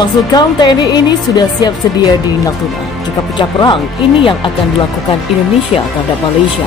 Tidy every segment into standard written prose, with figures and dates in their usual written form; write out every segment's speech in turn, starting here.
Pasukan TNI ini sudah siap sedia di Natuna. Jika pecah perang, ini yang akan dilakukan Indonesia terhadap Malaysia.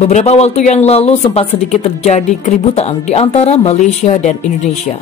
Beberapa waktu yang lalu sempat sedikit terjadi keributan di antara Malaysia dan Indonesia.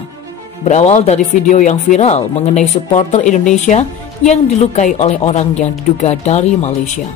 Berawal dari video yang viral mengenai supporter Indonesia yang dilukai oleh orang yang diduga dari Malaysia.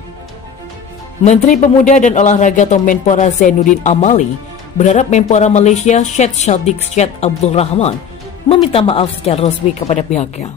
Menteri Pemuda dan Olahraga atau Menpora Zainuddin Amali berharap Menpora Malaysia Syed Saddiq Syed Abdul Rahman meminta maaf secara resmi kepada pihaknya.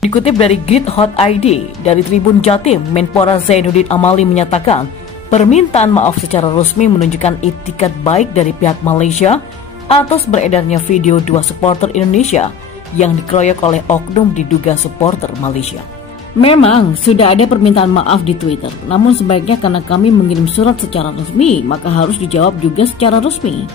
Dikutip dari Grid Hot ID dari Tribun Jatim, Menpora Zainuddin Amali menyatakan permintaan maaf secara resmi menunjukkan itikat baik dari pihak Malaysia atas beredarnya video dua supporter Indonesia yang dikeroyok oleh oknum diduga supporter Malaysia. Memang sudah ada permintaan maaf di Twitter, namun sebaiknya karena kami mengirim surat secara resmi, maka harus dijawab juga secara resmi,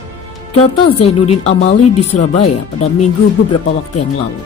kata Zainuddin Amali di Surabaya pada Minggu beberapa waktu yang lalu.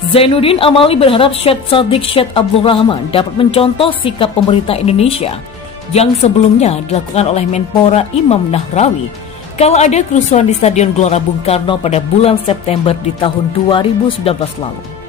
Zainuddin Amali berharap Syed Saddiq Syed Abdul Rahman dapat mencontoh sikap pemerintah Indonesia yang sebelumnya dilakukan oleh Menpora Imam Nahrawi kalau ada kerusuhan di Stadion Gelora Bung Karno pada bulan September di tahun 2019 lalu.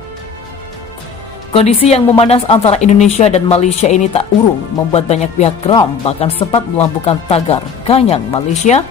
Kondisi yang memanas antara Indonesia dan Malaysia ini tak urung membuat banyak pihak geram, bahkan sempat melambungkan tagar Ganyang Malaysia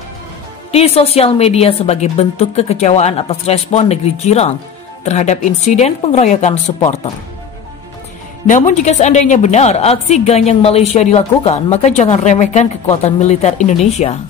di sosial media sebagai bentuk kekecewaan atas respon negeri jiran terhadap insiden pengeroyokan supporter. Namun jika seandainya benar aksi Ganyang Malaysia dilakukan, maka jangan remehkan kekuatan militer Indonesia.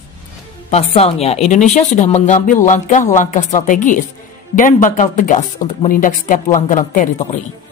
Pasalnya, Indonesia sudah mengambil langkah-langkah strategis dan bakal tegas untuk menindak setiap pelanggaran teritori.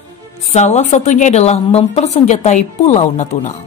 Salah satunya adalah mempersenjatai Pulau Natuna.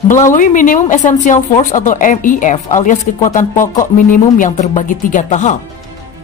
Melalui Minimum Essential Force atau MIF alias kekuatan pokok minimum yang terbagi 3 tahap,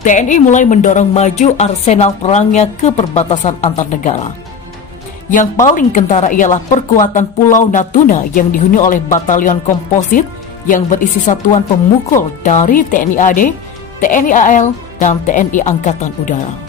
TNI mulai mendorong maju arsenal perangnya ke perbatasan antar negara. Yang paling kentara ialah perkuatan Pulau Natuna yang dihuni oleh batalion komposit yang berisi satuan pemukul dari TNI AD, TNI AL, dan TNI Angkatan Udara.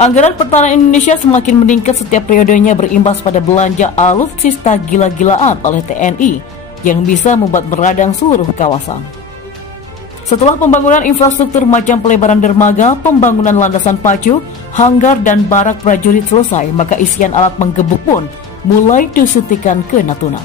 Anggaran pertahanan Indonesia semakin meningkat setiap periodenya berimbas pada belanja alutsista gila-gilaan oleh TNI yang bisa membuat beradang seluruh kawasan. Setelah pembangunan infrastruktur macam pelebaran dermaga, pembangunan landasan pacu, hanggar dan barak prajurit selesai, maka isian alat menggebuk pun mulai disuntikan ke Natuna.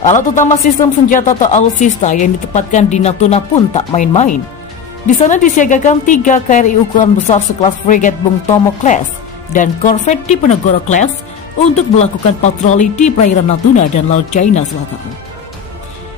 Alat utama sistem senjata atau alutsista yang ditempatkan di Natuna pun tak main-main. Di sana disiagakan 3 KRI ukuran besar sekelas frigat Bung Tomo class dan korvet Diponegoro class untuk melakukan patroli di perairan Natuna dan Laut China Selatan.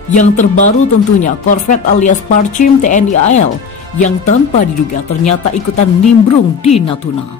Yang terbaru tentunya korvet alias Parchim TNI AL yang tanpa diduga ternyata ikutan nimbrung di Natuna.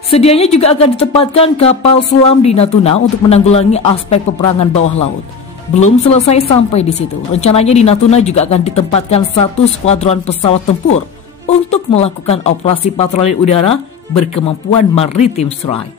Sedianya juga akan ditempatkan kapal selam di Natuna untuk menanggulangi aspek peperangan bawah laut. Belum selesai sampai di situ, rencananya di Natuna juga akan ditempatkan 1 skuadron pesawat tempur untuk melakukan operasi patroli udara berkemampuan maritim strike.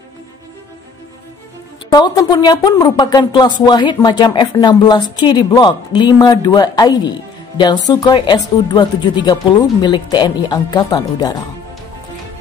Pesawat tempurnya pun merupakan kelas Wahid macam F-16 CD Block 52 ID dan Sukhoi Su-2730 milik TNI Angkatan Udara.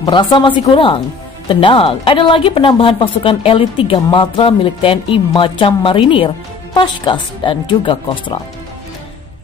Merasa masih kurang? Tenang, ada lagi penambahan pasukan elit 3 Matra milik TNI macam Marinir, Paskas, dan juga Kostrad.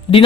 Di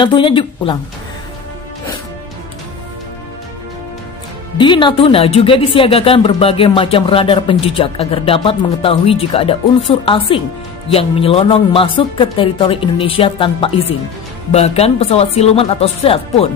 Natuna juga disiagakan berbagai macam radar penjejak agar dapat mengetahui jika ada unsur asing yang menyelonong masuk ke teritori Indonesia tanpa izin. Bahkan pesawat siluman atau stealth pun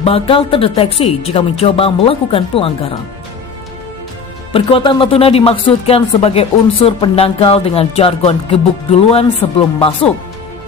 bakal terdeteksi jika mencoba melakukan pelanggaran. Perkuatan Natuna dimaksudkan sebagai unsur penangkal dengan jargon gebuk duluan sebelum masuk,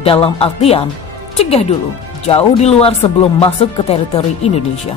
dalam artian cegah dulu, jauh di luar sebelum masuk ke teritori Indonesia.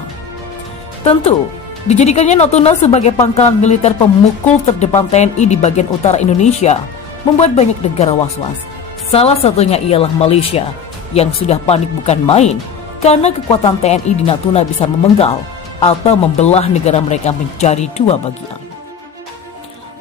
Tentu, dijadikannya Natuna sebagai pangkalan militer pemukul terdepan TNI di bagian utara Indonesia membuat banyak negara was-was. Salah satunya ialah Malaysia yang sudah panik bukan main karena kekuatan TNI di Natuna bisa memenggal atau membelah negara mereka menjadi 2 bagian.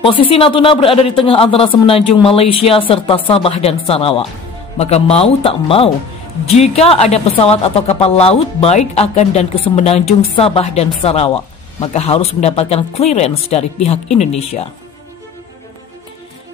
Posisi Natuna berada di tengah antara semenanjung Malaysia serta Sabah dan Sarawak. Maka mau tak mau, jika ada pesawat atau kapal laut baik akan dan ke semenanjung Sabah dan Sarawak, maka harus mendapatkan clearance dari pihak Indonesia.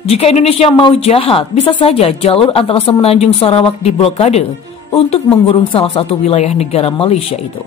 Jika Indonesia mau jahat, bisa saja jalur antara Semenanjung Sarawak diblokade untuk mengurung salah satu wilayah negara Malaysia itu.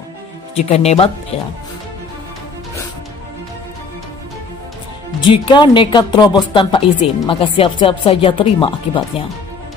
Jika nekat terobos tanpa izin, maka siap-siap saja terima akibatnya.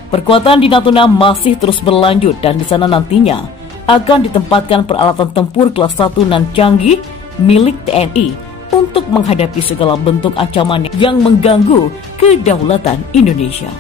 Perkuatan di Natuna masih terus berlanjut dan di sana nantinya akan ditempatkan peralatan tempur kelas 1 nan canggih milik TNI untuk menghadapi segala bentuk ancaman yang mengganggu kedaulatan Indonesia.